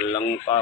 लंका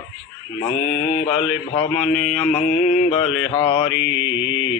मंगल भवनीय मंगलहारी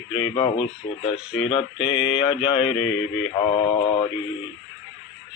त्रिबहु सुदशरथ अजय रे बिहारी।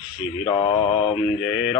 श्री राम जय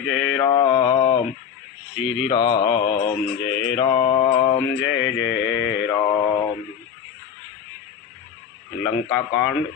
जय राम, श्री राम जय जय राम। लंका कांड।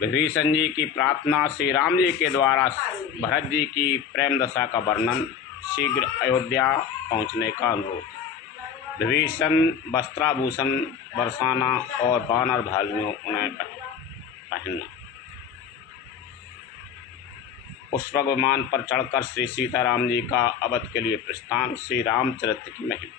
विभीषण जी की प्रार्थना, श्री राम जी के द्वारा भरत जी की प्रेम दशा का वर्णन, शीघ्र अयोध्या पहुंचने का अनुरोध। विभीषण वस्त्राभूषण बरसाना और वानर भालुओं उन्हें पहनना। पुष्पक विमान पर चढ़कर श्री सीताराम जी का अवध के लिए प्रस्थान। श्री रामचरित्र की महिमा।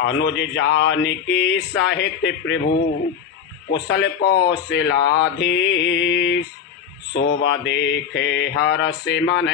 अनुज जानकी सहित प्रभु कुशल कौशलाधीश, शोभा देखे हरष मन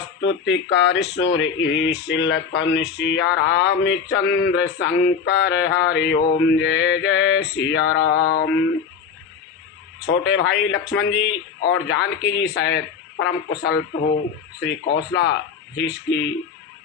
स्तुति कर सुर ईश। लखन सिया रामचंद्र शंकर हरि ओम जय जय सिया राम। छोटे भाई लक्ष्मण जी और जानकी जी सहित परम कुशल प्रभु श्री कौशलाधीश की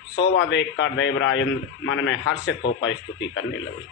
शोभा देखकर देवराज इंद्र मन में हर्षित होकर स्तुति करने लगे।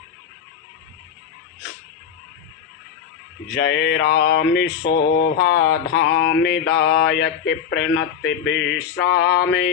जय राम शोभा धाम दायक प्रणति विश्रामे,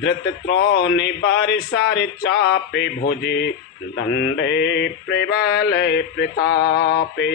धृत त्रोण बरसर चापे भुजे दंडे प्रबल प्रतापे।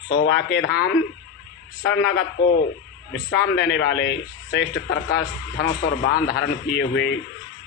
शोभा के धाम शरणागत को विश्राम देने वाले श्रेष्ठ तरकस धनुष और बाण धारण किए हुए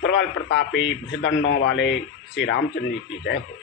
प्रबल प्रतापी भुजदंडों वाले श्री रामचंद्र जी की जय हो।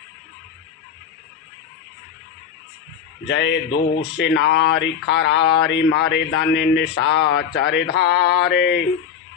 जय दूष नारी खरारी मारे दन निशाचर धारे,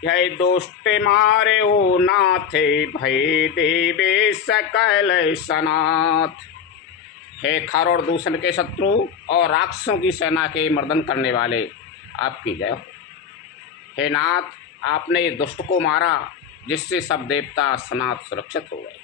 जय दुष्ट मारे ओ नाथे भय देवे सकल सनाथ। हे खर और दूषण के शत्रु और राक्षसों की सेना के मर्दन करने वाले आपकी जय हो। हे नाथ, आपने इस दुष्ट को मारा जिससे सब देवता सनाथ सुरक्षित हो गए।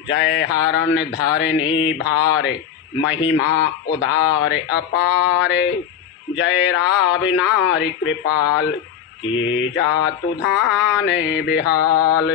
जय हरण धारिणी भारे, महिमा उदार अपारे, जय रावि नारी कृपाल किए जातु धाने बिहाल।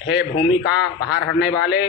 हे भूमि का भार हरने वाले,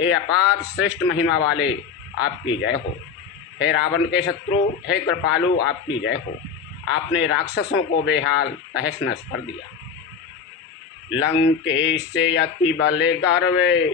हे अपार श्रेष्ठ महिमा वाले आपकी जय हो। हे रावण के शत्रु, हे कृपालु आपकी जय हो। आपने राक्षसों को बेहाल तहस नहस कर दिया। लंकेश से अति बल गर्वे,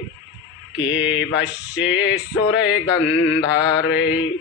के वश्ये सुर गंधर्वे,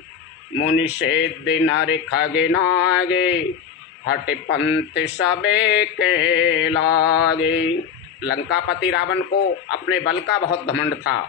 मुनि सेद्य नर खग नागे, हट पंथ सबे के लागे। लंकापति रावण को अपने बल का बहुत घमंड था।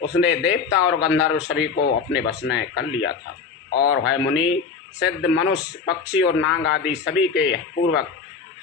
उसने देवता और गंधर्व सभी को अपने वश में कर लिया था और वह मुनि सिद्ध मनुष्य पक्षी और नाग आदि सभी के पूर्वक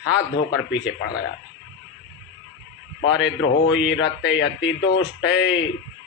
हाथ धोकर पीछे पड़ गया था। परिद्रोही रत अति दुष्ट,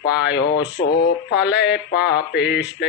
पायो सो फल पापिष्ट।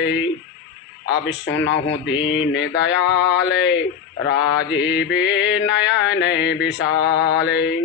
अब सुनहु दीन दयाले, राजीवे नयन विशाले।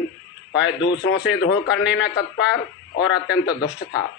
वह दूसरों से द्रोह करने में तत्पर और अत्यंत दुष्ट था।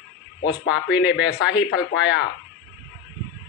उस पापी ने वैसा ही फल पाया।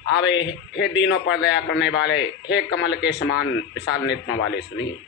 अब हे दीनों पर दया करने वाले, हे कमल के समान विशाल नेत्रों वाले सुनिए।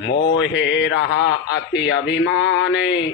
मोहे रहा अति अभिमाने,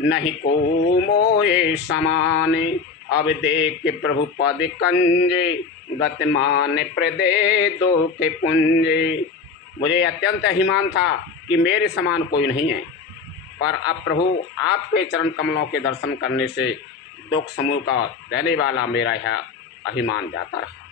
नहीं को मोहे समाने। अब देख प्रभु पद कंजे, गतिमान प्रदे दुख पुंजे। मुझे अत्यंत अभिमान था कि मेरे समान कोई नहीं है, पर अब प्रभु आपके चरण कमलों के दर्शन करने से दुख समूह का देने वाला मेरा यह अभिमान जाता रहा।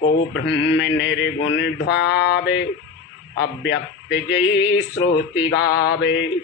को ब्रह्म निर्गुण ध्यावे, अव्यक्त जयी श्रुति गावे।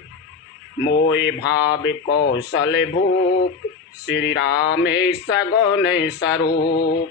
मोय भाव कौशल भूप, श्री राम सगुण स्वरूप।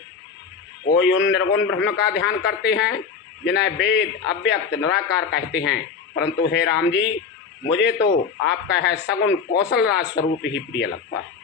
कोई उन निर्गुण ब्रह्म का ध्यान करते हैं जिन्हें वेद अव्यक्त निराकार कहते हैं, परंतु हे राम जी, मुझे तो आपका है सगुण कौशल राज स्वरूप ही प्रिय लगता है।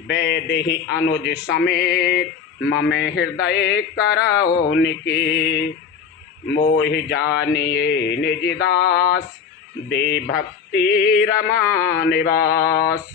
वेद ही अनुज समेत, मम हृदय कराओ निके। मोहि जानिए निज दास, दे भक्ति रमा निवास।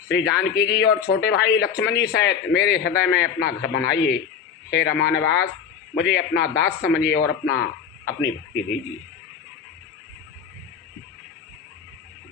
श्री जानकी जी और छोटे भाई लक्ष्मण जी सहित मेरे हृदय में अपना घर बनाइए। हे रमा निवास, मुझे अपना दास समझिए और अपनी भक्ति दीजिए।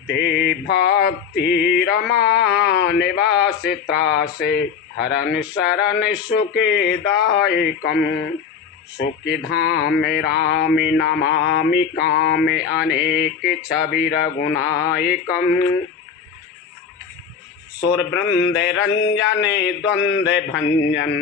दे भक्ति रमा निवास त्रासे, हरन शरण सुखदायकम। सुखि धाम राम नमामि, काम अनेक छवि रघुनायकम। सुर वृंद रंजन द्वंद्व भंजन,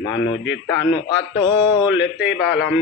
मनुज तनु अतुलित बलम।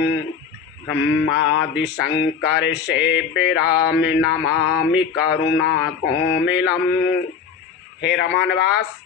ब्रह्मादि शंकर सेव्य राम, नमामि करुणा कोमिलम। हे रमानिवास,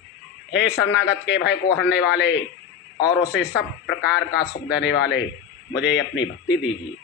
हे शरणागत के भय को हरने वाले और उसे सब प्रकार का सुख देने वाले, मुझे अपनी भक्ति दीजिए।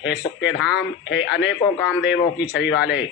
हे सुख के धाम, हे अनेकों कामदेवों की छवि वाले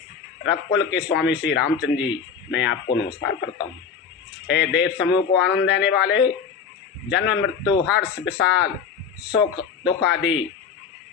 रघुकुल के स्वामी श्री रामचंद्र जी, मैं आपको नमस्कार करता हूँ। हे देव समूह को आनंद देने वाले, जन्म मृत्यु हर्ष विषाद सुख दुख आदि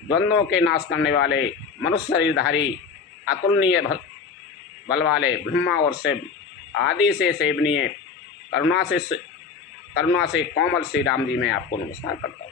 द्वंद्वों के नाश करने वाले, मनुष्य शरीरधारी अतुलनीय बल वाले ब्रह्मा और शिव आदि से सेवनीय करुणा से कोमल श्री राम जी, मैं आपको नमस्कार करता हूँ।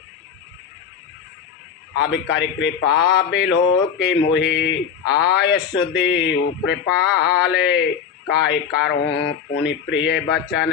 अभिकारी कृपा बिलो के मोहि, आयस देव कृपाले। काय करो पुनि प्रिय बचन,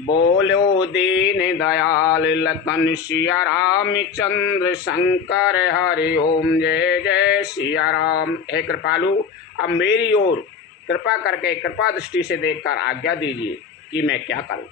बोलो दीन दयाल। लखन सिया रामचंद्र शंकर, हरि ओम जय जय सिया राम। हे कृपालु, अब मेरी ओर कृपा करके कृपा दृष्टि से देखकर आज्ञा दीजिए कि मैं क्या करूं,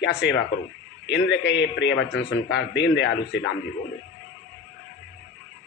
क्या सेवा करूं। इंद्र के ये प्रिय वचन सुनकर दीन दयालु श्री राम जी बोले,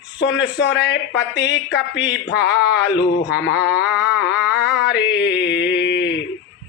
सुन सोरे पति कपि भालू हमारे।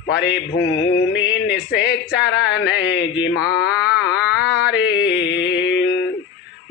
परे भूमि निसे चरण जिमारे।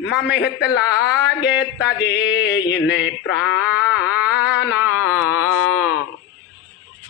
मम हित लागे तजे इन्हें प्राणा।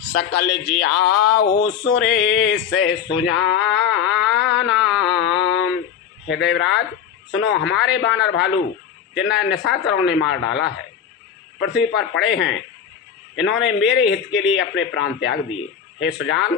सकल जियाओ सुरे से सुजाना। हे देवराज सुनो, हमारे बानर भालू जिन्हें निशाचरों ने मार डाला है, पृथ्वी पर पड़े हैं, इन्होंने मेरे हित के लिए अपने प्राण त्याग दिए। हे सुजान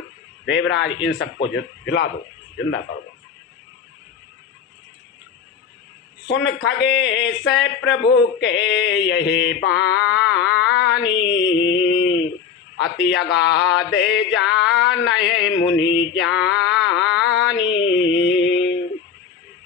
देवराज, इन सबको जिला दो, जिंदा कर दो। सुन खगेश प्रभु के यही बानी। अति अगाध जाने मुनि ज्ञानी।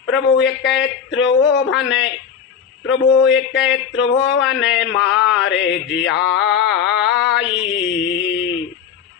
प्रभु एक त्रिभुवन, प्रभु एक त्रिभुवन मारे जियाई।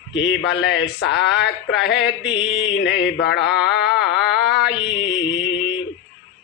केवल सक्र दीन बढ़ाई।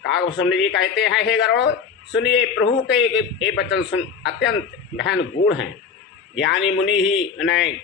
काकभूषण जी कहते हैं, हे गरुड़ सुनिए, प्रभु के ये वचन सुन अत्यंत गहन गूढ़ हैं, ज्ञानी मुनि ही इन्हें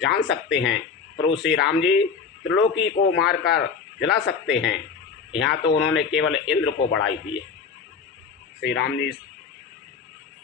जान सकते हैं। प्रभु श्री राम जी त्रिलोकी को मारकर जला सकते हैं, यहाँ तो उन्होंने केवल इंद्र को बढ़ाई दी है। श्री राम जी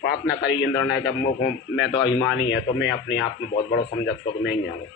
प्रार्थना करी इंद्र ने, कब मुख मैं तो अभिमानी है, तो मैं अपने आप में बहुत बड़ा समझत तो मैं ही हूँ,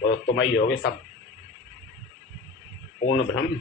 तो तुम ही होगे सब पूर्ण ब्रह्म।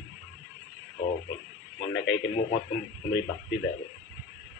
तो उन्होंने कही कि मुख में तुम्हारी भक्ति दे दो।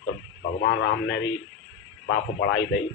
तो भगवान राम ने भी बाप बढ़ाई दी।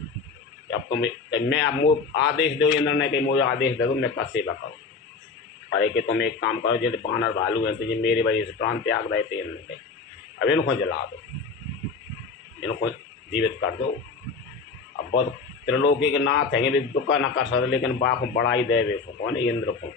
अब मैं अब मुँह आदेश दो, इंद्र ने कही मुझे आदेश दे दो, मैं का सेवा करूँ। अरे कि तुम एक काम करो, जैसे बानर भालू हैं तो ये मेरी वजह से प्राण त्याग रहे थे, इन्होंने कही अब इनको जला दो, इनको जीवित कर दो। अब बहुत त्रिलोकी के नाथ हैं, भी दुख न कर सकते, लेकिन बाप बढ़ाई दे वे कौन इंद्र को,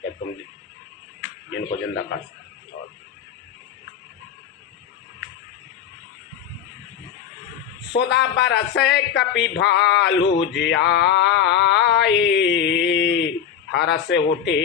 क्या तुम इनको जिंदा कर सकते। सुधा बरस कपि भालू जियाई। हरस उठे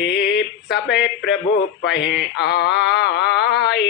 सबे प्रभु पहे आए।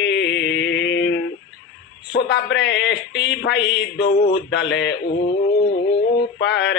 सुधा वृष्टि भई दो दल ऊपर।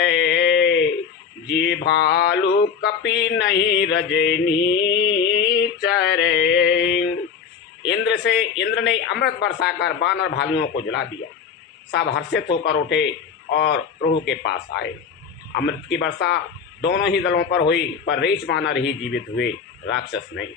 जी भालू कपि नहीं रजनी चरे। इंद्र ने अमृत बरसाकर बानर भालुओं को जला दिया। सब हर्षित होकर उठे और प्रभु के पास आए। अमृत की वर्षा दोनों ही दलों पर हुई, पर रीछ बानर ही जीवित हुए, राक्षस नहीं।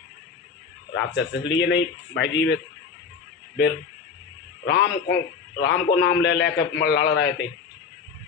राक्षस इसलिए नहीं भाई जीवित, फिर राम को नाम ले लेकर लड़ रहे थे,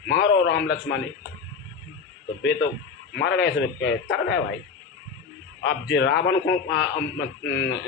मारो राम लक्ष्मण, तो वे तो मर गए, सब तर गए भाई। अब जी रावण को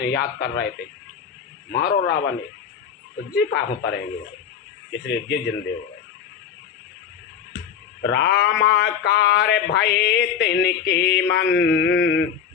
याद कर रहे थे, मारो रावण, तो जी कहाँ करेंगे भाई, इसलिए जी जिंदे हो गए। रामाकार भये तिनके मन,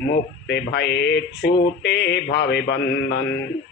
मुक्ति भये छूटे भव बंधन।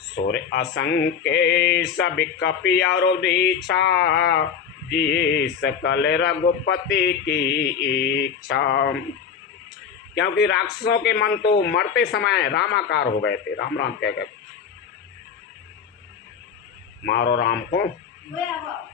सुर असंख्य सब कपि और दीक्षा, जी सकल रघुपति की इच्छा। क्योंकि राक्षसों के मन तो मरते समय रामाकार हो गए थे, राम राम कह गए, मारो राम को,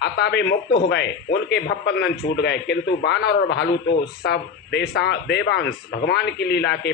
अतः वे मुक्त हो गए, उनके भवबंधन छूट गए। किंतु बानर और भालू तो सब देवांश भगवान की लीला के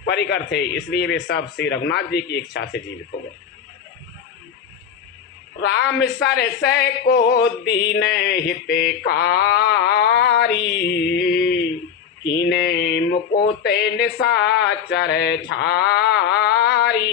परिकर थे, इसलिए वे सब श्री रघुनाथ जी की इच्छा से जीवित हो गए। राम सरसै को दीन हितकारी, कीने मुकुते निशाचर झारी।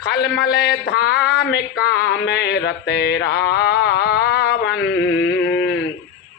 खलमल धाम काम रते रावण,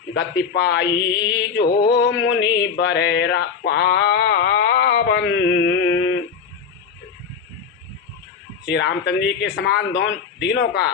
गति पाई जो मुनि बरे पावन। श्री रामचंद्र जी के समान दीनों का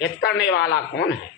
हित करने वाला कौन है,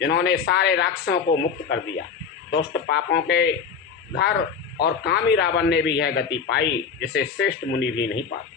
जिन्होंने सारे राक्षसों को मुक्त कर दिया। दुष्ट पापों के घर और कामी रावण ने भी यह गति पाई, जिसे श्रेष्ठ मुनि भी नहीं पाते।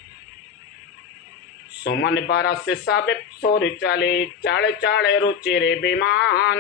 सुमन बरस सब सोर चले, चढ़ चढ़ रुचिरे विमान।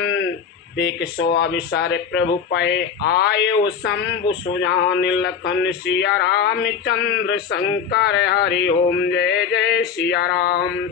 देख सो अविसर प्रभु पय, आये शंभु सुजान। लखन सिया राम चंद्र शंकर, हरि ओम जय जय सिया राम।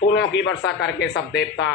फूलों की वर्षा करके सब देवता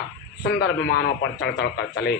सुंदर विमानों पर चढ़ चढ़ कर चले।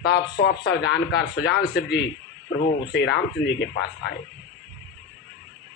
तब सो अवसर जानकर सुजान शिव जी प्रभु श्री रामचंद्र जी के पास आए।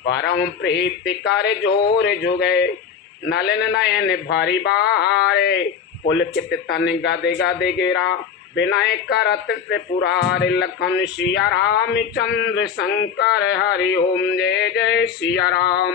परम प्रीति कर जोर जुगे, नलिन नयन भारी बारे। पुलकित तन गदे गदे गिरा, विनय करत त्रिपुरारे। लखन सिया राम चंद्र शंकर, हरि ओम जय जय सिया राम।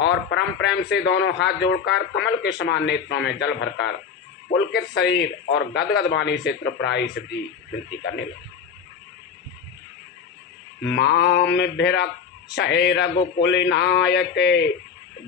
और परम प्रेम से दोनों हाथ जोड़कर कमल के समान नेत्रों में जल भरकर पुलकित शरीर और गदगद वाणी से त्रिपुरारी शिव जी विनती करने लगे। माम भिरक्षय रघुकुल नायक,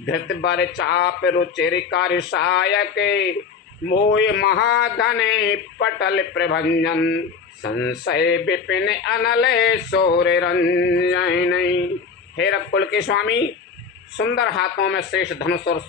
धृत बर चाप रुचिर कर सायक। मोय महाघने पटल प्रभंजन, संशय विपिन अनल सोर रंजन। हे रघुकुल के स्वामी, सुंदर हाथों में श्रेष्ठ धनुष और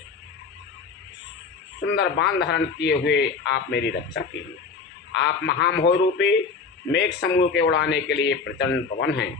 सुंदर बाण धारण किए हुए आप मेरी रक्षा कीजिए। आप महामहोय रूपी मेघ समूह के उड़ाने के लिए प्रचंड पवन हैं,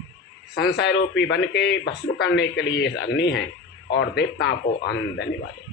संशय रूपी बन के भस्म करने के लिए अग्नि हैं, और देवताओं को आनंद देने वाले।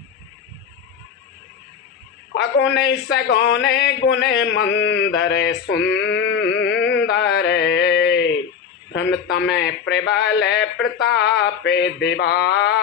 अगुने सगुने गुने मंदर सुंदर, भ्रमित में प्रबल प्रताप दिवाकर।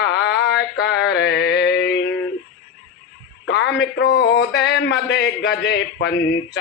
काम क्रोध मद गजे पंचानन,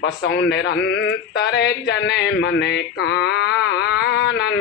बसौ निरंतर जन मन कानन।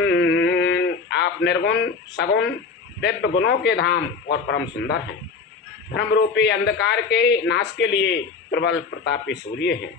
आप निर्गुण सगुण दिव्य गुणों के धाम और परम सुंदर हैं। भ्रम रूपी अंधकार के नाश के लिए प्रबल प्रतापी सूर्य हैं।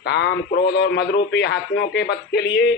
काम क्रोध और मद रूपी हाथियों के वध के लिए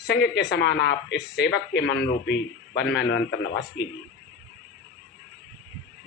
सिंह के समान आप इस सेवक के मन रूपी वन में निरंतर निवास कीजिए।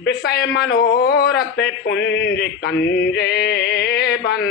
विषय मनोरथ पुंज कंजे बन,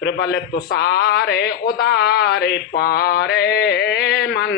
प्रबल तुषारे उदारे पारे मन।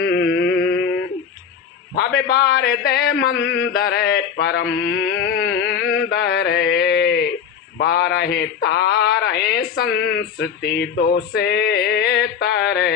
भव बार दे मंदर परम दरे, बारहे तारे संस्कृति दोषे तरे।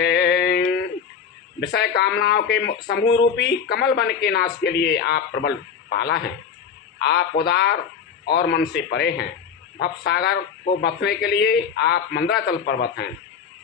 विषय कामनाओं के समूह रूपी कमल बन के नाश के लिए आप प्रबल पाला हैं। आप उदार और मन से परे हैं। भव सागर को बथने के लिए आप मंदराचल पर्वत हैं।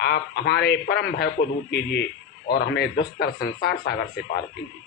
आप हमारे परम भय को दूर कीजिए और हमें दुस्तर संसार सागर से पार कीजिए।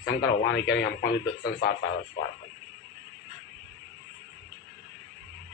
शंकर भगवान करें हमको भी संसार सागर से पार करें।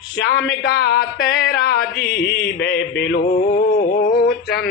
श्याम गाते राजीव बिलोचन,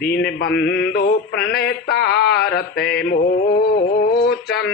दीन बंधु प्रणतारते मोचन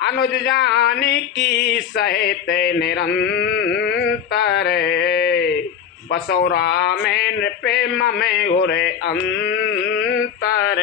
अनुज जानकी सहित निरंतर बसौरा में नृपे ममे उरे अंतर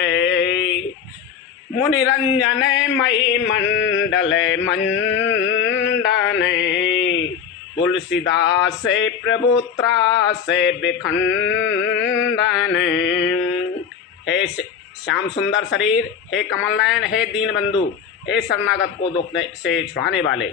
मुनिरंजन मई मंडल मंडन तुलसीदास प्रभुत्रा से बिखंडन। हे श्याम सुंदर शरीर, हे कमल नयन, हे दीन बंधु, हे शरणागत को दुख से छुड़ाने वाले,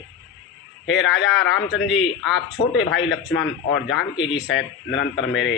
हे राजा रामचंद्र जी, आप छोटे भाई लक्ष्मण और जानकी जी सहित निरंतर मेरे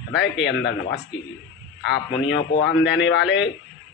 हृदय के अंदर निवास कीजिए। आप मुनियों को आन देने वाले,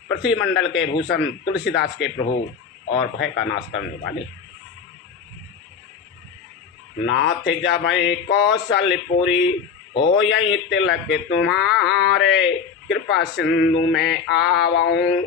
पृथ्वी मंडल के भूषण, तुलसीदास के प्रभु और भय का नाश करने वाले। नाथ जब कौशलपुरी हो यही तिलक तुम्हारे, कृपा सिंधु में आवऊं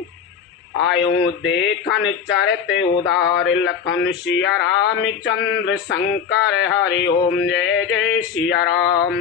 आयूं देखन चरित उदार, लखन सिया राम चंद्र शंकर हरि ओम जय जय सिया राम।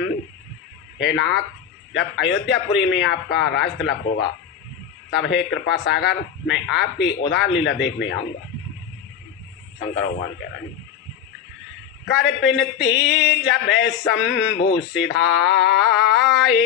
हे नाथ, जब अयोध्यापुरी में आपका राज तिलक होगा तब हे कृपा सागर मैं आपकी उदार लीला देखने आऊँगा। शंकर भगवान कह रहे हैं, कर बिनती जब शंभु सिधाए,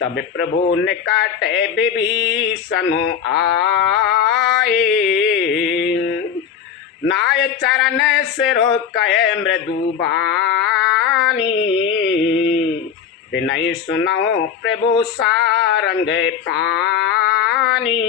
तब प्रभु निकट विभीषण आए। नाय चरण सिरो कहे मृदु बानी, विनय सुनो प्रभु सारंग पानी।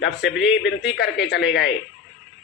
जब शिवजी विनती करके चले गए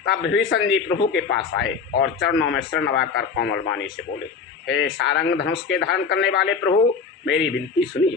तब विभीषण जी प्रभु के पास आए और चरणों में शरण नवाकर कोमल वाणी से बोले, हे सारंग धनुष के धारण करने वाले प्रभु, मेरी विनती सुनिए।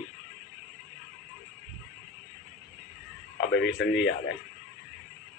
अब विभीषण जी आ गए।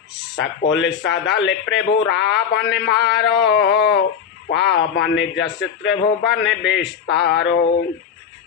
सकुल सदल प्रभु रावण मारो, पावन जस त्रिभुवन विस्तारो।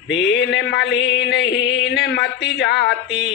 दीन मलिन हीन मति जाति,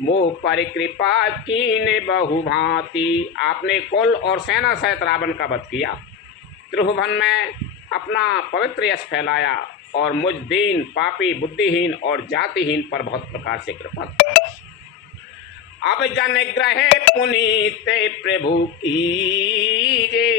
मोह पर कृपा कीन बहु भांति। आपने कुल और सेना सहित रावण का वध किया, त्रिभुवन में अपना पवित्र यश फैलाया और मुझ दीन पापी बुद्धिहीन और जातिहीन पर बहुत प्रकार से कृपा। अब जन ग्रह पुनीत प्रभु कीजे,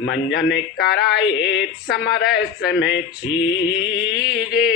मंजन कराए समरस में छीजे।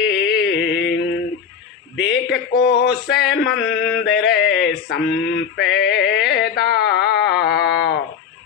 देख कोश मंदिर संपेदा,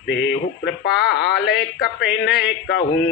देहु कृपाल कपिन कहूँ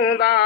मुदा।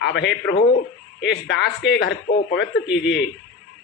अब हे प्रभु, इस दास के घर को पवित्र कीजिए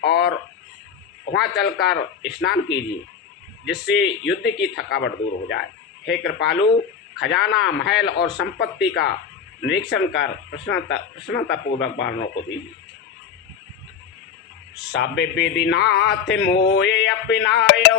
और वहाँ चलकर स्नान कीजिए, जिससे युद्ध की थकावट दूर हो जाए। हे कृपालु, खजाना महल और संपत्ति का निरीक्षण कर प्रसन्नतापूर्वक वानरों को दीजिए। सब विधिनाथ मोये अपनायो,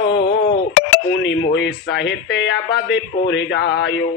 पुनि मोहि सहित अवधपुर जायो।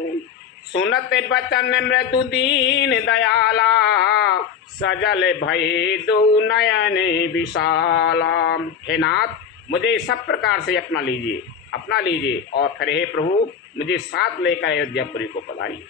सुनत बचन मृदु दीन दयाला, सजल भय दो नयन विशाला। हे नाथ, मुझे सब प्रकार से अपना लीजिए और फिर हे प्रभु, मुझे साथ लेकर अयोध्यापुरी को पधारिए।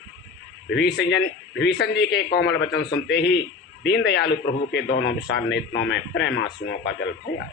विभीषण जी के कोमल वचन सुनते ही दीन दयालु प्रभु के दोनों विशाल नेत्रों में प्रेम आंसुओं का जल भर आया।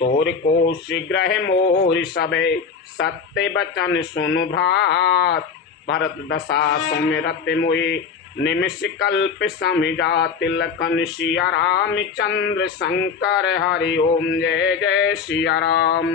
तोर कोश ग्रह मोर सबे, सत्य बचन सुनु भ्रात। भरत दशा सुमिरत मोहि, निमिष कल्प समिजात। लखन सिया राम चंद्र शंकर हरि ओम जय जय सिया राम।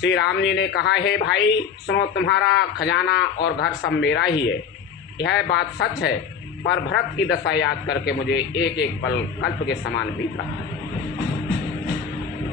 श्री राम जी ने कहा, हे भाई सुनो, तुम्हारा खजाना और घर सब मेरा ही है। यह बात सच है, पर भरत की दशा याद करके मुझे एक एक पल कल्प के समान बीत रहा है।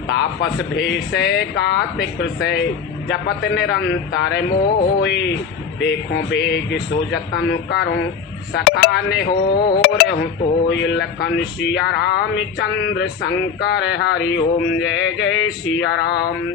तापस भेषे कार्तिक से, जपत निरंतर मोई। देखो बेग सो जतन करूं, सखा ने हो रहूं तोय। लखन सिया राम चंद्र शंकर हरि ओम जय जय सिया राम।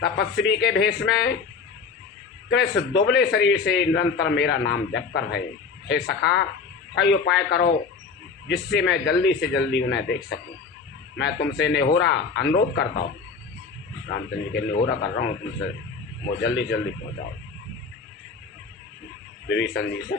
तपस्वी के भेष में कृष्ण दुबले शरीर से निरंतर मेरा नाम जप कर रहे। हे सखा, कोई उपाय करो जिससे मैं जल्दी से जल्दी उन्हें देख सकूं। मैं तुमसे निहोरा अनुरोध करता हूँ, रामचंद्र जी के निहोरा कर रहा हूँ तुमसे, वो जल्दी जल्दी पहुँचाओ। विभीषण जी से,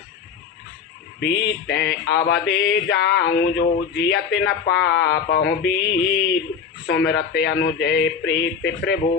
बीते अवधि जाऊं जो जियत न पापहु वीर, सुमिरत अनुजय प्रीत प्रभु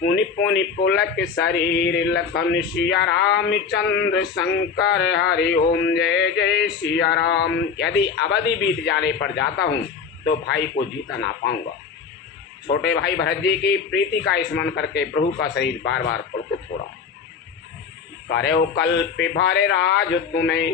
पुनि पुनि पुलक शरीर, लखन सिया रामचंद्र शंकर हरि ओम जय जय सिया राम। यदि अवधि बीत जाने पर जाता हूँ तो भाई को जीता ना पाऊंगा। छोटे भाई भरत जी की प्रीति का स्मरण करके प्रभु का शरीर बार बार पुलकित हो रहा है। करे कल्प भरे राज तुम्हें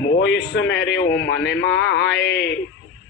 मोय सुमेरे मन माए,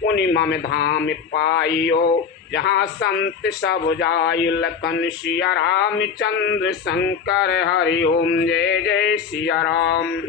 पुनि मम धाम पाइयो जहाँ संत सब जाय, लखन सिया रामचंद्र शंकर हरि ओम जय जय सिया राम।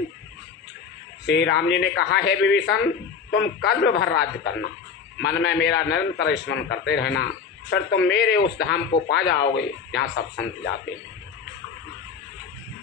श्री राम जी ने कहा है विभीषण, तुम कल्प भर राज्य करना, मन में मेरा निरंतर स्मरण करते रहना, फिर तुम मेरे उस धाम को पा जाओगे जहाँ सब संत जाते हैं।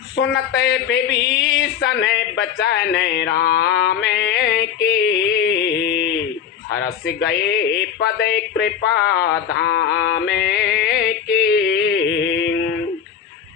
सुनते विभीषण बचन राम की, हरस गए पद कृपा धाम की,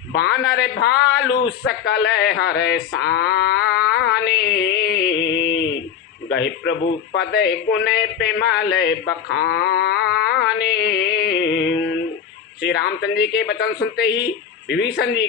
बानर भालू सकल हर साने, गए प्रभु पद गुण बिमल बखाने। श्री रामचंद्र जी के वचन सुनते ही विभीषण जी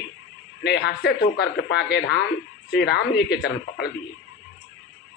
ने हर्षित होकर कृपा के धाम श्री राम जी के चरण पकड़ लिए।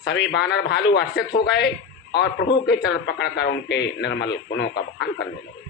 सभी बानर भालू हर्षित हो गए और प्रभु के चरण पकड़कर उनके निर्मल गुणों का बखान करने लगे।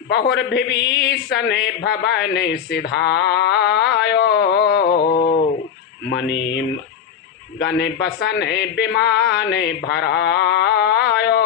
बहुर विभीषण भवन सिधायो, मणि गण बसन विमान भरायो,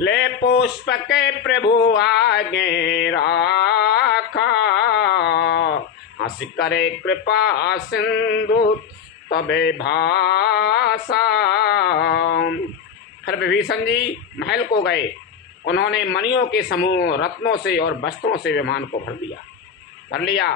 ले पुष्प के प्रभु आगे राखा, हंस करे कृपा सिंधु तबे भाषा। फिर विभीषण जी महल को गए। उन्होंने मणियों के समूह रत्नों से और वस्त्रों से विमान को भर लिया।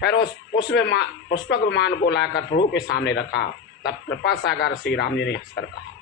फिर उस पुष्पक विमान को लाकर प्रभु के सामने रखा। तब कृपा सागर श्री राम जी ने हंसकर कहा,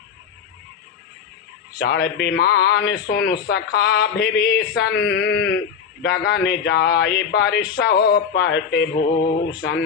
चढ़ विमान सुन सखा विभीषण, गगन जाय बरसो पट भूषण,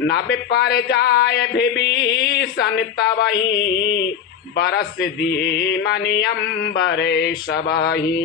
नभ पर जाय विभीषण तबहि, बरस दिए मणि अंबरे सबहि।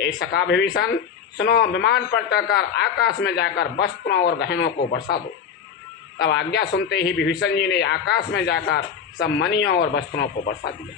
हे सखा विभीषण, सुनो, विमान पर चढ़कर आकाश में जाकर वस्त्रों और गहनों को बरसा दो। तब आज्ञा सुनते ही विभीषण जी ने आकाश में जाकर सब मणियों और वस्त्रों को बरसा दिया।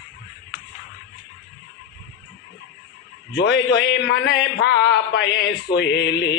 जोए जोए मन भापये सोएली,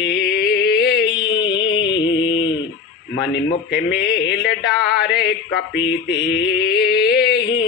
मनि मुख मेल डारे कपि देहि,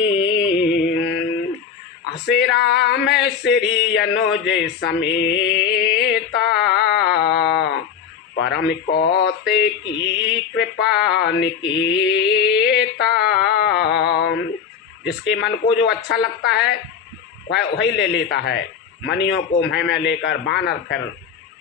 हसे राम श्री अनुज समेता, परम कौते की कृपा निकेता। जिसके मन को जो अच्छा लगता है वही ले लेता है। मणियों को मुँह में लेकर बानर फिर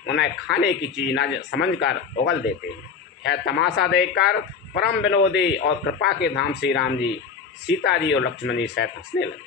उन्हें खाने की चीज न समझकर उगल देते हैं। यह तमाशा देखकर परम विनोदी और कृपा के धाम श्री राम जी, सीता जी और लक्ष्मण जी सहित हंसने लगे।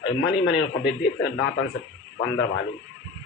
और मनी उनको भी देखते दांतन से बंदर भालू,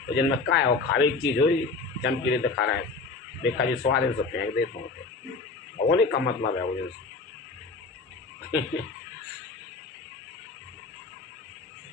तो जिनमें क्या है वो खावे की चीज़ हुई, चमकीले दिखा रहे हैं, देखा जी स्वाद इनसे फेंक देता हूँ। होने का मतलब है वो जिनसे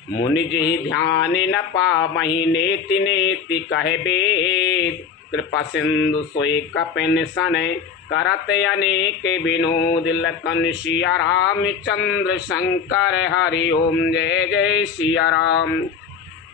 मुनि जी ध्यान न पावहि, नेति नेति कहे वेद, कृपा सिंधु सोई कपिन सने, करत अनेक विनोद, लखन सिया रामचंद्र शंकर हरि ओम जय जय सिया राम।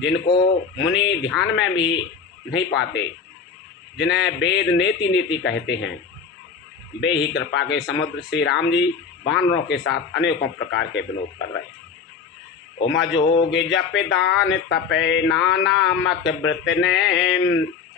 जिनको मुनि ध्यान में भी नहीं पाते, जिन्हें वेद नेति नेति कहते हैं, वे ही कृपा के समुद्र श्री राम जी वानरों के साथ अनेकों प्रकार के विनोद कर रहे हैं। उमा जोग जप दान तपे नाना मक व्रत ने,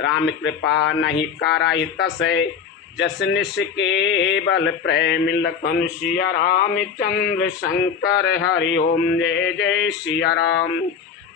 राम कृपा नहीं कराई तसे, जस निश केवल प्रेम, लखन सिया रामचंद्र शंकर हरि ओम जय जय सिया राम।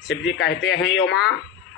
शिव जी कहते हैं, उमा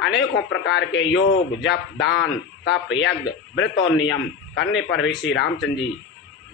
अनेकों प्रकार के योग जप दान तप यज्ञ व्रत और नियम करने पर भी श्री रामचंद्र जी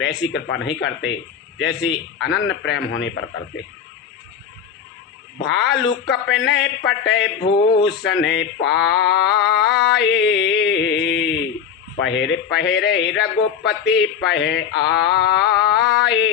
वैसी कृपा नहीं करते जैसी अनन्य प्रेम होने पर करते। भालू कपने पटे भूषण पाए, पहरे पहरे रघुपति पहे आए।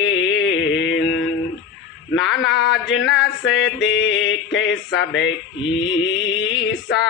नाना जिन से देखे सब ईसा,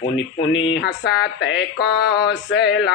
पुनि पुनि हंसते कौशलाधीसा।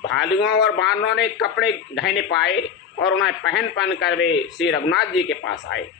भालुओं और बानरों ने कपड़े ढहने पाए और उन्हें पहन कर वे श्री रघुनाथ जी के पास आए।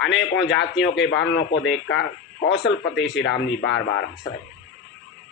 अनेकों जातियों के बानरों को देखकर कौशलपति श्री राम जी बार बार हंस रहे।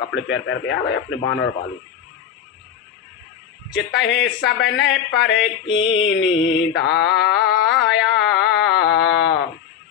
कपड़े पैर पैर के आ गए अपने बानर और भालू। चितहे सबने पर कीनी दाया,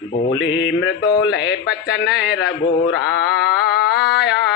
बोली मृदुल बचन रघुराया।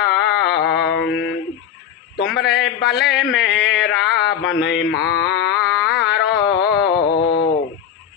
तुमरे बले में रावण मारो,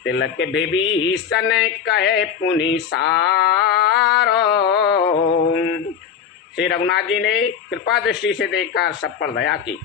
तिलक विभीषण कहे पुनि सारो। श्री रघुनाथ जी ने कृपा दृष्टि से देखकर सब पर दया की।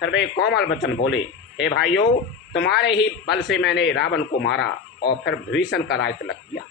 फिर वे कोमल वचन बोले, हे भाइयों, तुम्हारे ही बल से मैंने रावण को मारा और फिर विभीषण का राज तिलक किया।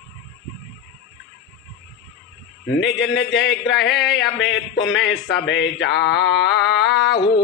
निज निज ग्रहे अबे तुम्हें सबे जाहू,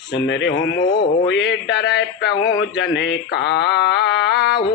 सुमिर हो मोये डरे पहो जने काहू।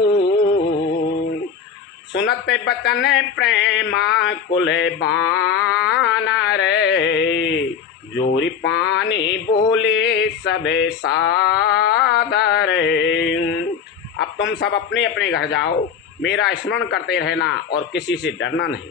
सुनत बचन प्रेमा कुले बानर, जोरी पानी बोले सबे सादर। अब तुम सब अपने अपने घर जाओ, मेरा स्मरण करते रहना और किसी से डरना नहीं।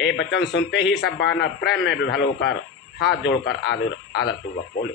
ये वचन सुनते ही सब बानर प्रेम में विभल होकर हाथ जोड़कर आदरपूर्वक बोले,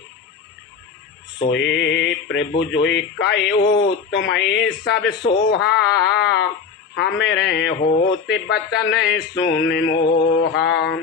सोए प्रभु जोई कहो तुम्हें सब सोहा, हमेरे होते बचन सुन मोहा।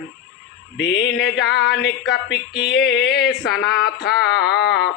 दीन जान कपि किए सना था,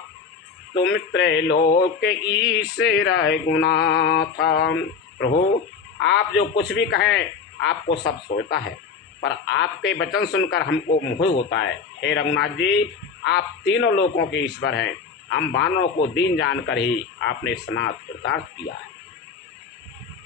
तुम त्रैलोक ईश्वर गुना था। प्रभु, आप जो कुछ भी कहें आपको सब सोचता है, पर आपके वचन सुनकर हमको मोह होता है। हे रघुनाथ जी, आप तीनों लोकों के ईश्वर हैं। हम बानरों को दीन जानकर ही आपने स्नात कृतार्थ किया है।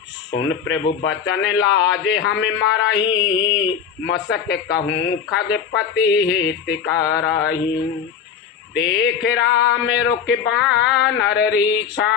सुन प्रभु बचन लाजे हमें मारही, मसक कहूँ खगपति हितकारही। देख राम रुक बानर रीछा,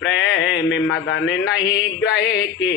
प्रेम मगन नहीं ग्रह की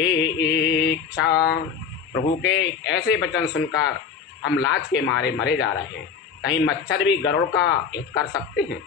इच्छा। प्रभु के ऐसे वचन सुनकर हम लाज के मारे मरे जा रहे हैं। कहीं मच्छर भी गरुड़ का हित कर सकते हैं।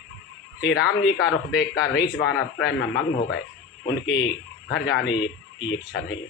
श्री राम जी का रुख देखकर रीछ बानर प्रेम में मग्न हो गए। उनके घर जाने की इच्छा नहीं।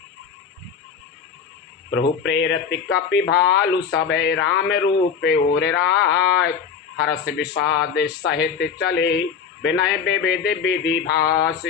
प्रभु प्रेरित कपि भालु सबे राम रूप और राय, हर्ष विषाद सहित चले विनय विविध विधि भाष।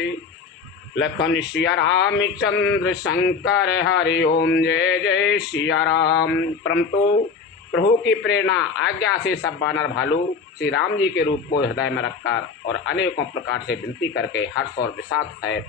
लखन सिया राम चंद्र शंकर हरि ओम जय जय सिया राम। परंतु प्रभु की प्रेरणा आज्ञा से सब बानर भालू श्री राम जी के रूप को हृदय में रखकर और अनेकों प्रकार से विनती करके हर्ष और विषाद सहित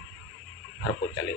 घर को चले।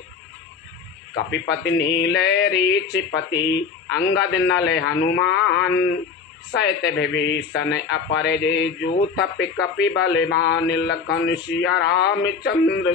कपिपति नील रीछपति अंगद नल हनुमान, सहित विभीषण अपर जे जूथ कपि बलवान। लखन सिया राम चंद्र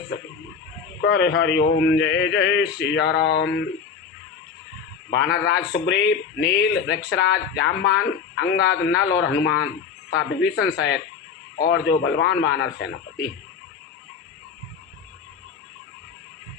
कर हरि ओम जय जय सिया राम। बानर राज सुग्रीव, नील, वृक्षराज, जामवान, अंगद, नल और हनुमान तथा विभीषण सहित और जो बलवान बानर सेनापति हैं,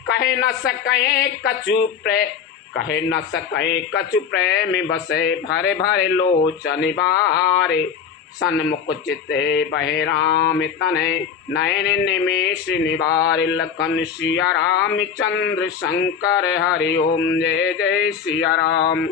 कहे न सके कछु प्रेम बसे, भरे भरे लोचन बारे। सन्मुख चित्ते बहे राम तने, नयन निमेष निवार। लखन सिया राम चंद्र शंकर हरि ओम जय जय सिया राम।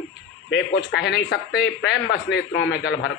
वे कुछ कह नहीं सकते, प्रेम बस नेत्रों में जल भर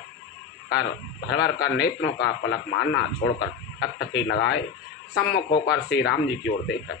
कर नेत्रों का पलक मारना छोड़कर टकटकी लगाए सम्मुख होकर श्री राम जी की ओर देख रहे।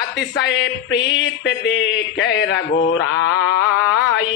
अतिशय प्रीत देखे रघुराई,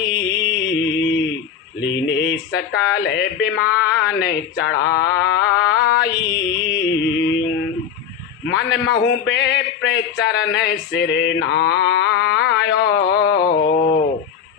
लीने सकल विमान चढ़ाई। मन महु बेप्र चरण सिर नायो,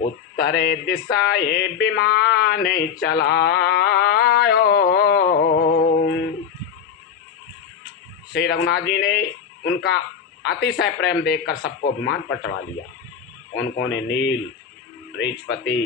उत्तर सरे दिशाए विमान चलायो। श्री रघुनाथ जी ने उनका अतिशय प्रेम देखकर सबको विमान पर चढ़ा लिया। उनको ने नील, बृहस्पति,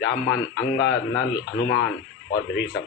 जामन, अंगद, नल, हनुमान और विभीषण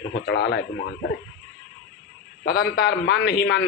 इनको चढ़ा लाए विमान पर। तदंतर मन ही मन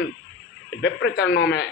विप्र चरणों में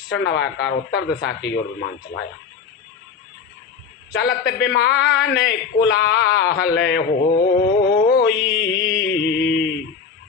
शरणवाकर उत्तर दिशा की ओर विमान चलाया। चलत विमान कुलाहल होई,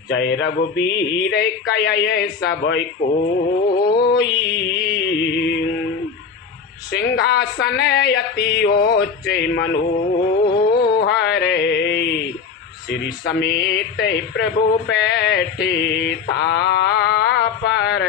जय रघुबीर कय सब कोई। सिंहासन यति उच्च मनोहर, श्री समेत प्रभु बैठे था पर।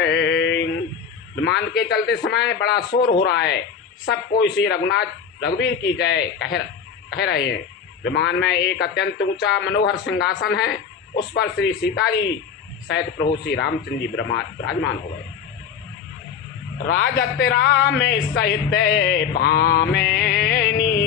विमान के चलते समय बड़ा शोर हो रहा है। सब कोई श्री रघुवीर की जय कह रहे हैं। विमान में एक अत्यंत ऊंचा मनोहर सिंहासन है। उस पर श्री सीता जी सहित प्रभु श्री रामचंद्र जी विराजमान हो गए। राजत राम सहित भामेनी,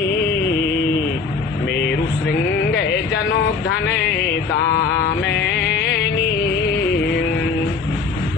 मेरु श्रृंग जनो घन दामेनी।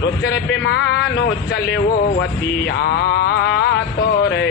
रुचिर विमानो चले वो वतिया तोरे,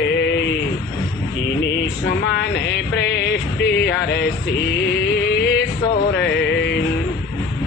किनी सुमन पृष्टि हरसी सोरे।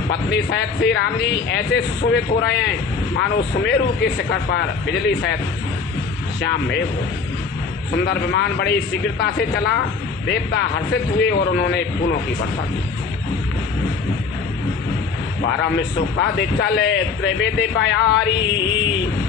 पत्नी सहित श्री राम जी ऐसे सुशोभित हो रहे हैं मानो सुमेरु के शिखर पर बिजली सहित श्याम मेघ हो। सुंदर विमान बड़ी शीघ्रता से चला। देवता हर्षित हुए और उन्होंने फूलों की वर्षा की। परम सुखद चले त्रिविध प्यारी,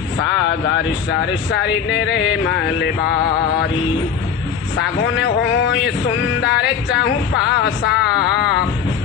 सागर सर सर निर्मल बारी। सगुन होय सुंदर चहु पासा,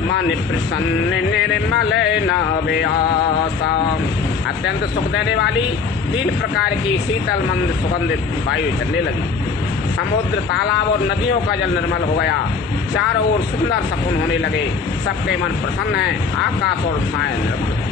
मन प्रसन्न निर्मल नव आसा। अत्यंत सुख देने वाली 3 प्रकार की शीतल मंद सुगंधित वायु चलने लगी। समुद्र, तालाब और नदियों का जल निर्मल हो गया। चारों ओर सुंदर सपन होने लगे। सबके मन प्रसन्न है। आकाश और छाया निर्मल है।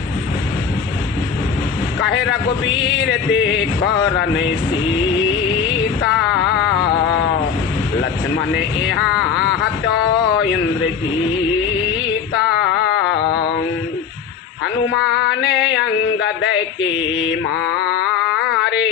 कहे रघुवीर देखो रन सीता, लक्ष्मण यहाँ हतो इंद्र जीता। हनुमान अंगद के मारे,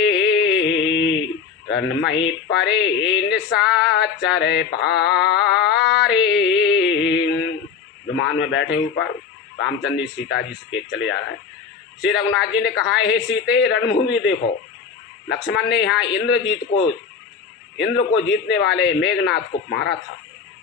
रनमयी परे निशाचर भारे। विमान में बैठे ऊपर रामचंद्र जी सीता जी से चले जा रहे हैं। श्री रघुनाथ जी ने कहा, हे सीते रणभूमि देखो। लक्ष्मण ने यहाँ इंद्र को जीतने वाले मेघनाथ को मारा था।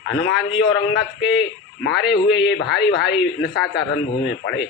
हनुमान जी और अंगद के मारे हुए ये भारी भारी निशाचर रणभूमि में पड़े।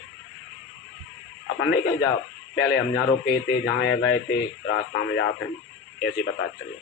अपन नहीं कह जाओ पहले हम जहाँ रुके थे, जहाँ गए थे, रास्ता में जाते हैं, ऐसे बता चले।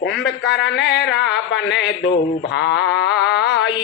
कुंभकर्ण रावण दो भाई,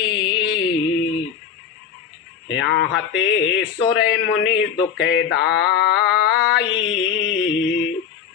यहाँ हते सुर मुनि दुखदाई।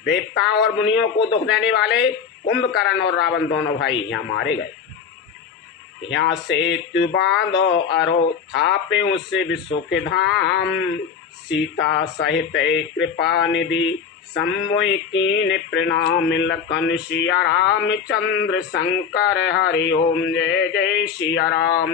देवता और मुनियों को दुख देने वाले कुंभकर्ण और रावण दोनों भाई यहाँ मारे गए। यहाँ सेतु बांधो अरो थापे से सुख धाम, सीता सहित कृपा निधि सम्मोहि कीन प्रणाम। लखन सिया रामचंद्र शंकर हरि ओम जय जय सिया राम।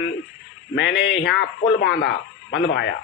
मैंने यहाँ पुल बंधवाया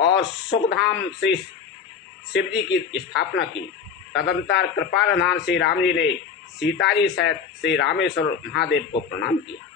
और सुखधाम श्री शिव जी की स्थापना की। तदंतर कृपानिधान श्री राम जी ने सीता जी सहित श्री रामेश्वर महादेव को प्रणाम किया।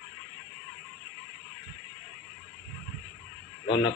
दोनों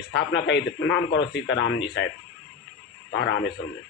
स्थापना कही थी, प्रणाम करो सीताराम जी सहित कहाँ रामेश्वर में।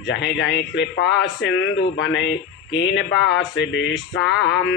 जहें जहें कृपा सिंधु बने कीन बास विश्राम,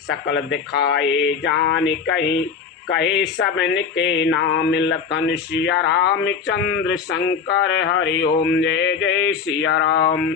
सकल दिखाए जान कहीं कहे सबन के नाम। लखन सिया रामचंद्र शंकर हरि ओम जय जय सिया राम।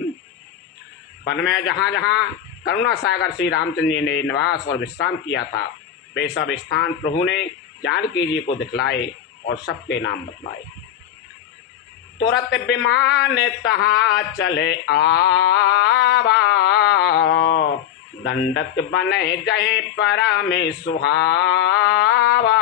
वन में जहाँ जहाँ करुणा सागर श्री रामचंद्र जी ने निवास और विश्राम किया था, वे सब स्थान प्रभु ने जानकी जी को दिखलाए और सबके नाम बतलाए। तुरंत विमान तहाँ चले आवा, दंडक बने जहे परा में सुहावा।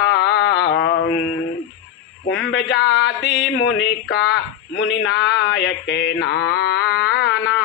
कुंभ जाति मुनि नायक नाना,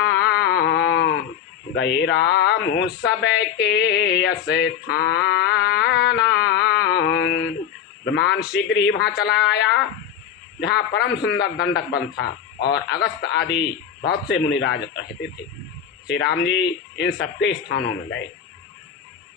गए राम सब के स्थाना। विमान शीघ्र ही वहाँ चला आया जहाँ परम सुंदर दंडक वन था और अगस्त आदि बहुत से मुनिराज रहते थे। श्री राम जी इन सबके स्थानों में गए।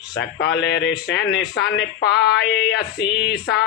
सकल ऋषि सन पाए असीसा,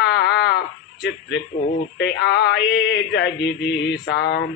चित्रकूट आए जगदीशा।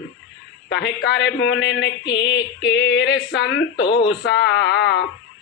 तह कर मुनिन की केर संतोषा,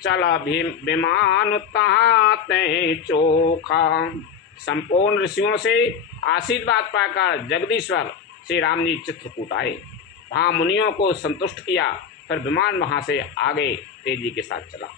चला विमान ताते चोखा। संपूर्ण ऋषियों से आशीर्वाद पाकर जगदीश्वर श्री राम जी चित्रकूट आए, वहाँ मुनियों को संतुष्ट किया, फिर विमान वहाँ से आगे तेजी के साथ चला।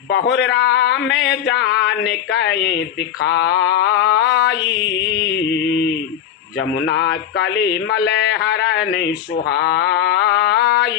बहुर राम जान कहीं दिखाई, जमुना कली मलय हरन सुहाई।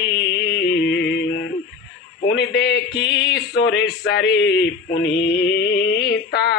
पुनि देखी सुर सरी पुनीता,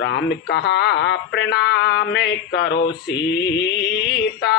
राम कहा प्रणाम करो सीता।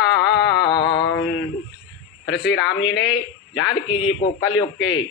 फिर श्री राम जी ने जानकी जी को कलयुग के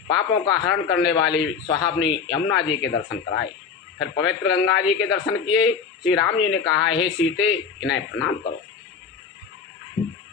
पापों का हरण करने वाली सुहावनी यमुना जी के दर्शन कराए। फिर पवित्र गंगा जी के दर्शन किए। श्री राम जी ने कहा, हे सीते, इन्हें प्रणाम करो।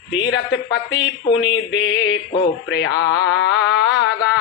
तीरथ पति पुनि देखो प्रयागा,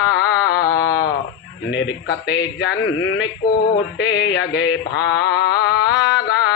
निर्कते जन्म कोटे अगे भागा।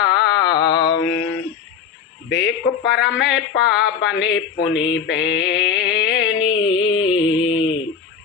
देख परम पावन पुनि बेनी,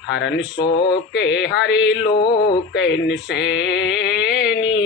हरन सो के हरि लोक निसैनी।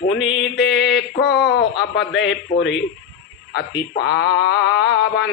पुनि देखो अबदपुरी अति पावन,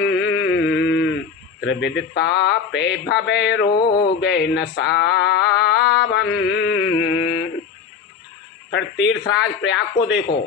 त्रिविधता पे भवे रोग न सावन। फिर तीर्थराज प्रयाग को देखो,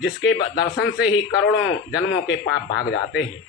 जिसके दर्शन से ही करोड़ों जन्मों के पाप भाग जाते हैं।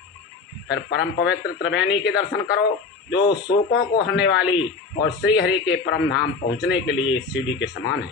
फिर परम पवित्र त्रिवेणी के दर्शन करो, जो शोकों को हरने वाली और श्री हरि के परम धाम पहुँचने के लिए सीढ़ी के समान है।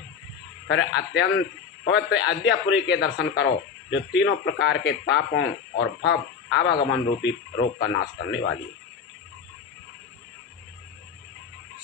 फिर अत्यंत पवित्र अद्यापुरी के दर्शन करो, जो तीनों प्रकार के तापों और भव आवागमन रूपी रोग का नाश करने वाली है।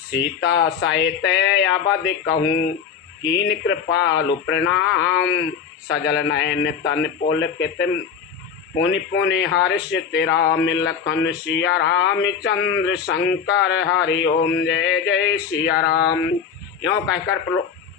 सीता सहित अवध कहूँ कीन कृपालु प्रणाम, सजल नयन तन पुलकित पुनि पुनि हर्ष राम लखन सिया राम चंद्र शंकर हरि ओम जय जय सिया राम। यों कहकर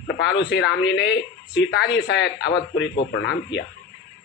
कृपालु श्री राम जी ने सीता जी सहित अवधपुरी को प्रणाम किया।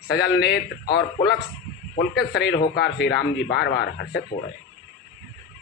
सजल नेत्र और पुलकित शरीर होकर श्री राम जी बार बार हर्षित हो रहे।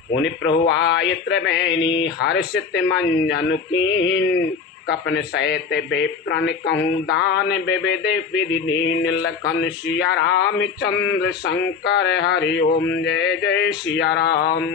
पुनि प्रभु आय त्रिवेणी हर्षित मंजन कीन, कपन सहित बेप्रण कहूँ दान विविध विधि दीन, लखन सिया राम चंद्र शंकर हरि ओम जय जय सिया राम।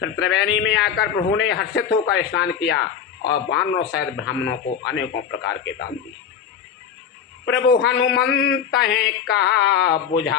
फिर त्रिवेणी में आकर प्रभु ने हर्षित होकर स्नान किया और वानरों सहित ब्राह्मणों को अनेकों प्रकार के दान दिए। प्रभु हनुमंत है कहा बुझाई,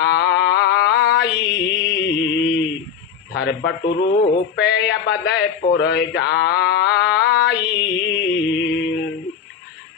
धर बटुरूप अबदपुर जाई।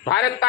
भरत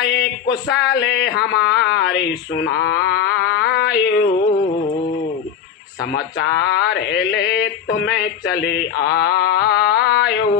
कुशले हमारे सुनायो, समाचार ले तुम्हें चले आयो।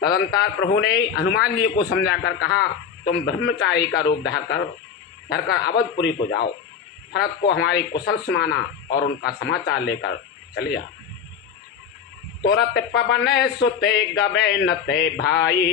तदंतर प्रभु ने हनुमान जी को समझाकर कहा, तुम ब्रह्मचारी का रूप धरकर अवधपुरी को जाओ, भरत को हमारी कुशल सुनाना और उनका समाचार लेकर चले जा। तुरत पवन सुते गबे नते भाई,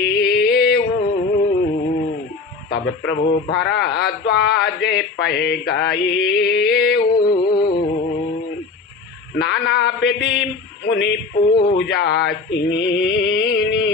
तब प्रभु भरद्वाज पहे गई। नाना विधि मुनि पूजा कीनी,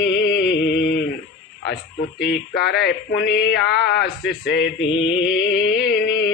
स्तुति करे पुनियास से दीनी।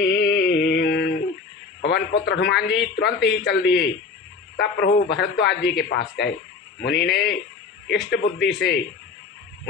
पवन पुत्र हनुमान जी तुरंत ही चल दिए। तब प्रभु भरद्वाज जी के पास गए। मुनि ने इष्ट बुद्धि से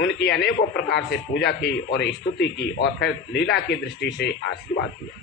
उनकी अनेकों प्रकार से पूजा की और स्तुति की और फिर लीला की दृष्टि से आशीर्वाद दिया।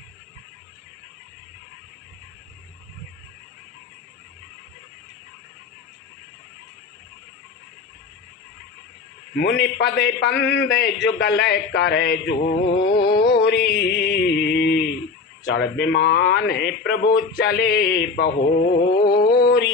मुनि पदे बंदे जुगल करे जूरी, चढ़ विमान प्रभु चले बहोरी।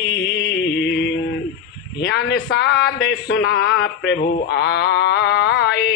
ध्यान साध सुना प्रभु आए,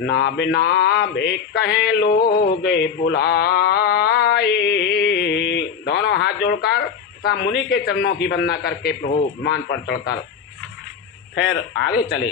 नाभ नाभ कहें लोग बुलाए। दोनों हाथ जोड़कर तथा मुनि के चरणों की वंदना करके प्रभु विमान पर चढ़कर फिर आगे चले।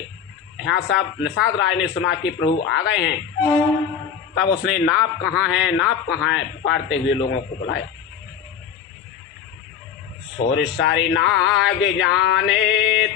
यहाँ सब निषाद राय ने सुना कि प्रभु आ गए हैं, तब उसने नाप कहाँ है, नाप कहाँ है पुकारते हुए लोगों को बुलाया। सोर सारी नाग जाने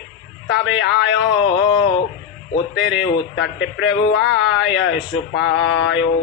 तब आयो, उतरे तट प्रभु आय सुपायो।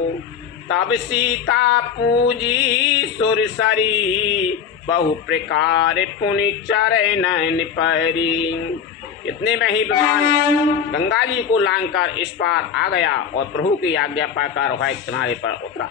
तब सीता पूजी सुरसरी, बहु प्रकार पुनि चरण परी। इतने में ही विमान गंगा जी को लांघकर इस पार आ गया और प्रभु की आज्ञा पाकर वह किनारे पर उतरा।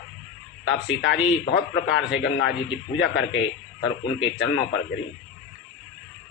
तब सीता जी बहुत प्रकार से गंगा जी की पूजा करके और उनके चरणों पर गिरी।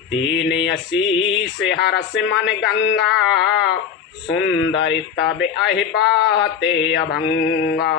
दीन आशीष हरस मन गंगा, सुंदर तब अहि बाते अभंगा।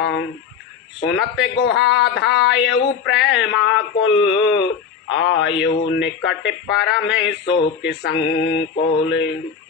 सुनत गुहा धायु प्रेमाकुल, आयु निकट परम शोक संकुल।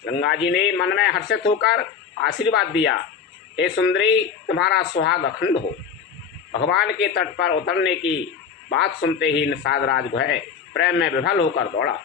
गंगा जी ने मन में हर्षित होकर आशीर्वाद दिया, हे सुंदरी तुम्हारा सुहाग अखंड हो। भगवान के तट पर उतरने की बात सुनते ही निषाद राज वह प्रेम में विभल होकर दौड़ा।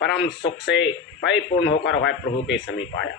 परम सुख से परिपूर्ण होकर वह प्रभु के समीप आया।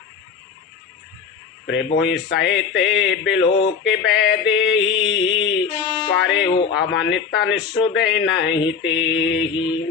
प्रभु सहिते बिलोक बैदेही, पारे हो अमन तन सुदय नहीं तेही।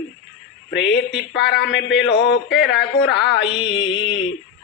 प्रीति परम बिलोक रघुराई,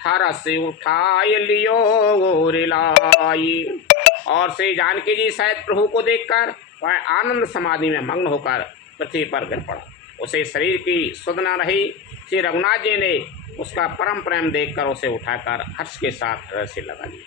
हरस उठाय लियो रिलाई। और श्री जानकी जी सहित प्रभु को देखकर वह आनंद समाधि में मग्न होकर पृथ्वी पर गिर पड़ा। उसे शरीर की सुध न रही। श्री रघुनाथ जी ने उसका परम प्रेम देखकर उसे उठाकर हर्ष के साथ हृदय से लगा लिया।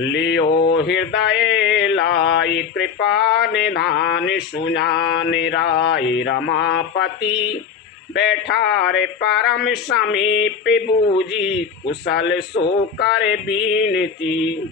लियो हृदय लाई कृपा निधान, सुजान राय रमापति। बैठा रे परम समीप बूझी, कुशल सो कर बीनती।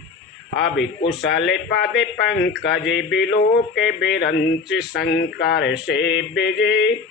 अभी कुशल पद पंकज बिलोक बिरंच, शंकर से विजय।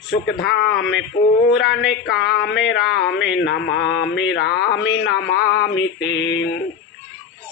सुखधाम पूरन काम राम नमामि, राम नमामि ते।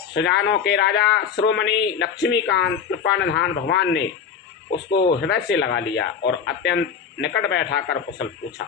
सुजानों के राजा श्रोमणि लक्ष्मीकांत कृपानिधान भगवान ने उसको हृदय से लगा लिया और अत्यंत निकट बैठाकर कुशल पूछा।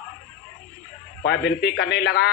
वह विनती करने लगा,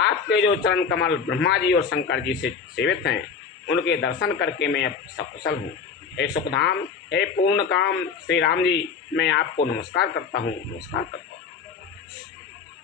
आपके जो चरण कमल ब्रह्मा जी और शंकर जी से सेवित हैं, उनके दर्शन करके मैं अब सकुशल हूँ। हे सुखधाम, हे पूर्ण काम श्री राम जी, मैं आपको नमस्कार करता हूँ, नमस्कार करता हूँ।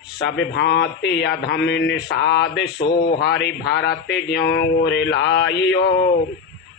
सब भांति अधम निषाद सो, हरि भरत ज्यों लाइयो।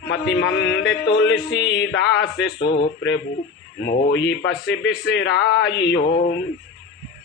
मति मंद तुलसीदास सो, प्रभु मोई बस बिसराइयो।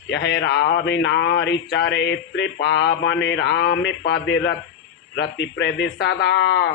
यह राम नारी चरित्र पावन, राम पद रति प्रद सदा।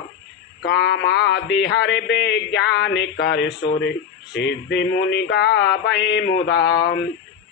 कामादि हर विज्ञान कर सुर, सिद्धि मुनि गावै मुदा।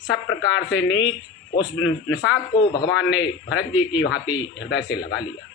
सब प्रकार से नीच उस निषाद को भगवान ने भरत जी की भांति हृदय से लगा लिया।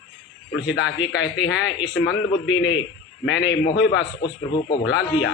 तुलसीदास जी कहते हैं, इस मंद बुद्धि ने मैंने मोहवश उस प्रभु को भुला दिया।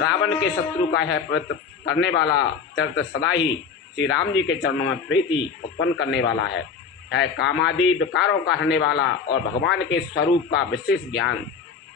रावण के शत्रु का है पवित्र करने वाला चरित्र सदा ही श्री राम जी के चरणों में प्रीति उत्पन्न करने वाला है कामादि विकारों का हरने वाला और भगवान के स्वरूप का विशेष ज्ञान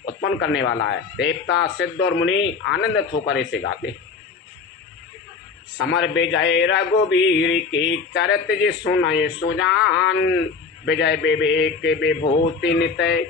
उत्पन्न करने वाला है। देवता सिद्ध और मुनि आनंदित होकर इसे गाते हैं। समर विजय रघुवीर के चरित जी सुनय सुजान। विजय विवेक विभूति नितय,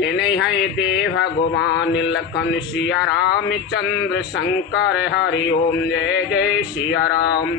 इन्हें है देव भगवान। लखन सिया राम चंद्र शंकर हरि ओम, जय जय सिया राम।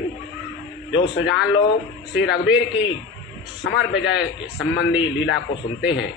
जो सुजान लोग श्री रघुवीर की समर विजय संबंधी लीला को सुनते हैं,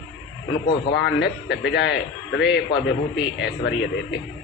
उनको भगवान नित्य विजय विवेक और विभूति ऐश्वर्य देते हैं।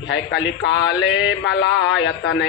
यह कलिकाले मलायतन,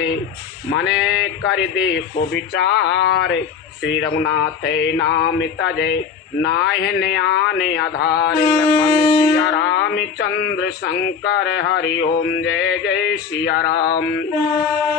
मने कर देखो विचार। श्री रघुनाथ नाम तजे, नाहिन आन आधार। लखन सिया राम चंद्र शंकर हरि ओम, जय जय सिया राम।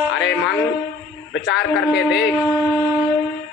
अरे मन, विचार करके देख,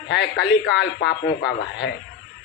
है कलिकाल पापों का घर है।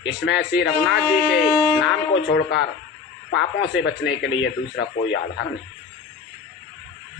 इसमें श्री रघुनाथ जी के नाम को छोड़कर पापों से बचने के लिए दूसरा कोई आधार नहीं।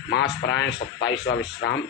मास पारायण 27वां विश्राम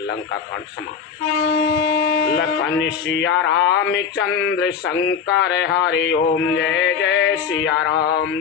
लंका कांड समाप्त। लखन सिया रामचंद्र शंकर हरि ओम जय जय सिया राम।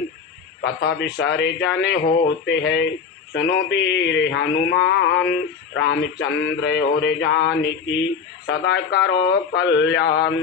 कथा विसर्जन होते हैं सुनो वीर हनुमान। रामचंद्र और जानकी सदा करो कल्याण।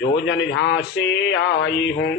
जो जन झांसी आई हूँ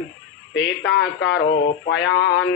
तेता करो पयान।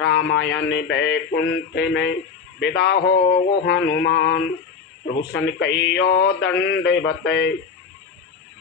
रामायण बैकुंठ में विदा हो वो हनुमान। प्रभु सन कहियो दंडवत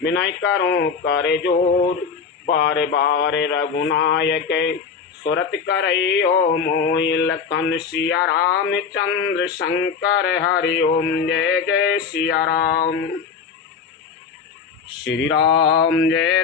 विनय करो कर जोर। बार बार रघुनायक सुरत करइयो मोहि। लखन सिया रामचंद्र शंकर हरि ओम जय जय सिया राम। श्री राम जय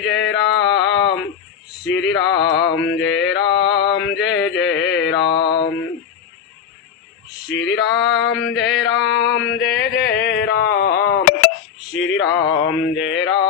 जय राम। श्री राम जय जय राम। श्री राम जय जय राम। श्री राम जय राम।